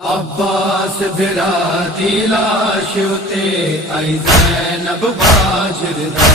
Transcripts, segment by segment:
عباس بھرا دی لاش اتے آئی زینب باجر دا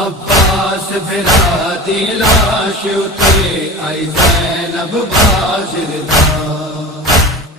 عباس بھرا دی لاش اتے آئی زینب باجر دا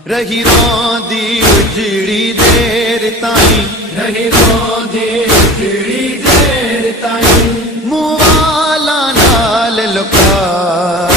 رہی روندی اجڑی دیر تائیں رہی روندی اجڑی دیر تائیں منہ والا نال لکا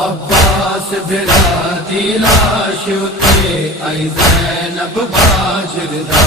عباس بھرا دی لاش اتے آئی زینب باجر دا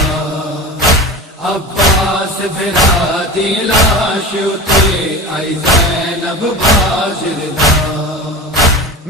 عباس بھرا دی لاش اتے آئی زینب باجر دا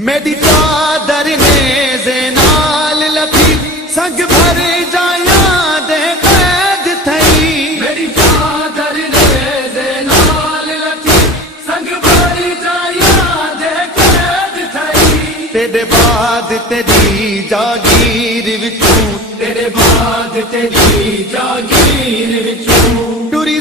میری چادر نے زینال لپی سنگ بھر جایا دے قید تھئی میری چادر نے زینال لپی سنگ بھر جایا دے قید تھئی تیرے بعد تیری جاگیر وچوں تیرے بعد تیری جاگیر وچوں ٹری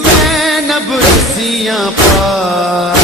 زینب رسیاں پار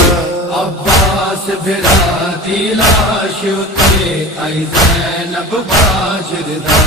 عباس بھرا دی لاش اتے آئی زینب باجر دا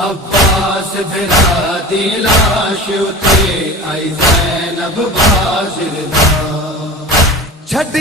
عباس بھرا دی لاش اتے آئی زینب باجر دا چھڈ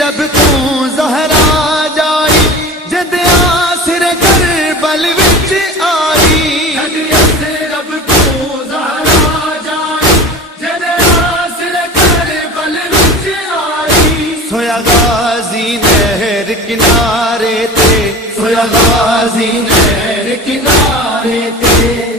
رب تو زہرا جائی جد آسر کربل وچ آئی چھڈ رب تو زہرا جائی جد آسر کربل وچ آئی سویا غازی نہر کنارے تے سویا غازی نہر کنارے تے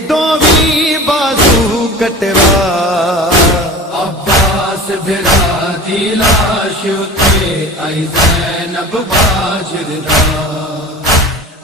دوویں بازو کٹوا عباس بھرا دی لاش اتے آئی زینب باجر دا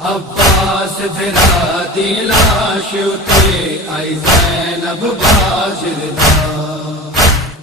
عباس بھرا دی لاش اتے آئی زینب باجر دا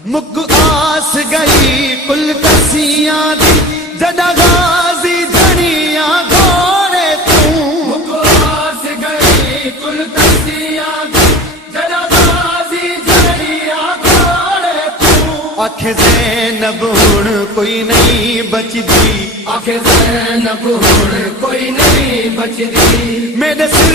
مک آس گئی کل کسیاں دی جدا غازی جھڑیاں گھوڑے توں مک آس گئی کل کسیاں دی جدا غازی جھڑیاں گھوڑے توں آنکھ زینب ہن کوئی نہیں بچدی آنکھ زینب ہن کوئی نہیں بچدی میرے سر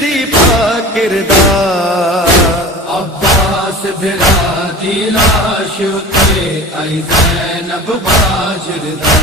دی پاکردار عباس بھرا دی لاش اتے آئی زینب باجر دا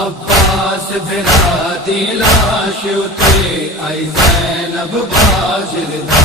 عباس بھرا دی لاش اتے آئی زینب باجر دا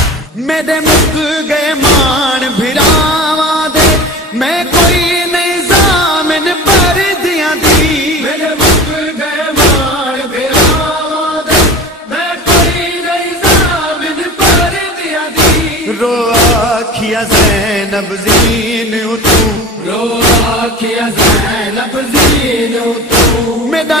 میرے مک گئے مان بھراواں دے میں کوئی نہیں ضامن پر دیاں دی میرے مک گئے مان بھراواں دے میں کوئی نہیں ضامن پر دیاں دی رو آکھیا زینب زین اتو رو آکھیا زینب زین اتو میرا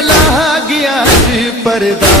لہ گیا پردہ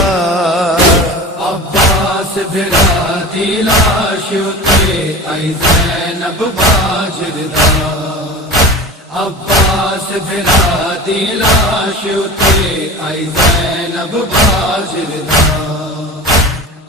عباس بھرا دی لاش اتے آئی زینب باجر دا عباس بھرا دی لاش اتے آئی زینب باجر دا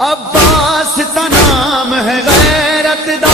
عباس تا نام ہے غیرت دا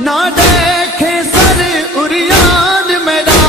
نہ دیکھے سر اریان میرا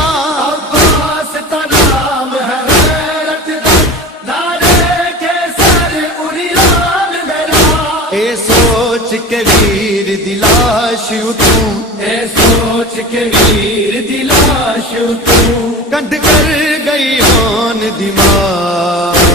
عباس تا نام ہے غیرت دا نہ دیکھے سر اریان میرا اے سوچ کے ویر دی لاش اتوں اے سوچ کے ویر دی لاش اتوں کنڈ کر گئی ہون دماغ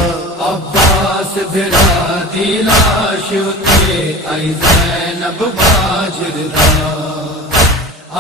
عباس بھرا دی لاش اتے آئی زینب باجر دا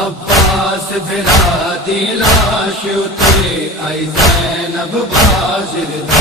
عباس بھرا دی لاش اتے آئی زینب باجر دا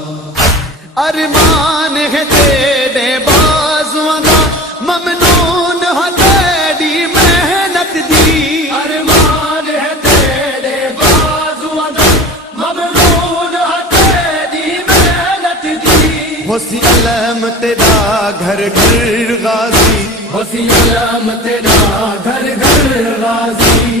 ارمان ہے تیرے بازواں دا ممنون ہے تیری محنت دی ارمان ہے تیرے بازواں دا ممنون ہے تیری محنت دی ہوسی علم تیرا گھر گھر غازی ہوسی علم تیرا گھر گھر غازی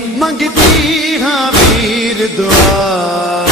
منگتی ہاں ویر دعا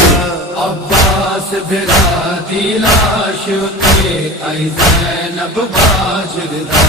عباس بھرا دی لاش اتے آئی زینب باجر دا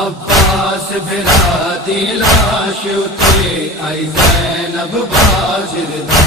عباس بھرا دی لاش اتے آئی زینب باجر دا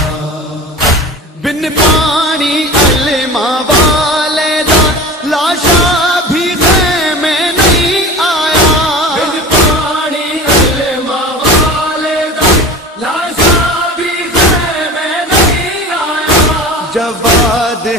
بن پانی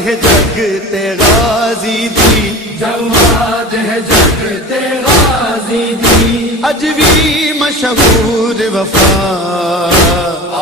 ہے جگ تے غازی دی، جواد ہے جگ تے غازی دی، اج بھی مشہور وفا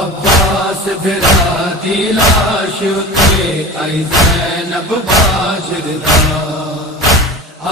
عباس بھرا دی لاش اتے آئی زینب باجر دا،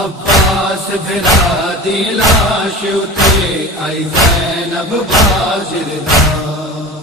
عباس بھرا دی لاش اتے آئی زینب باجر دا۔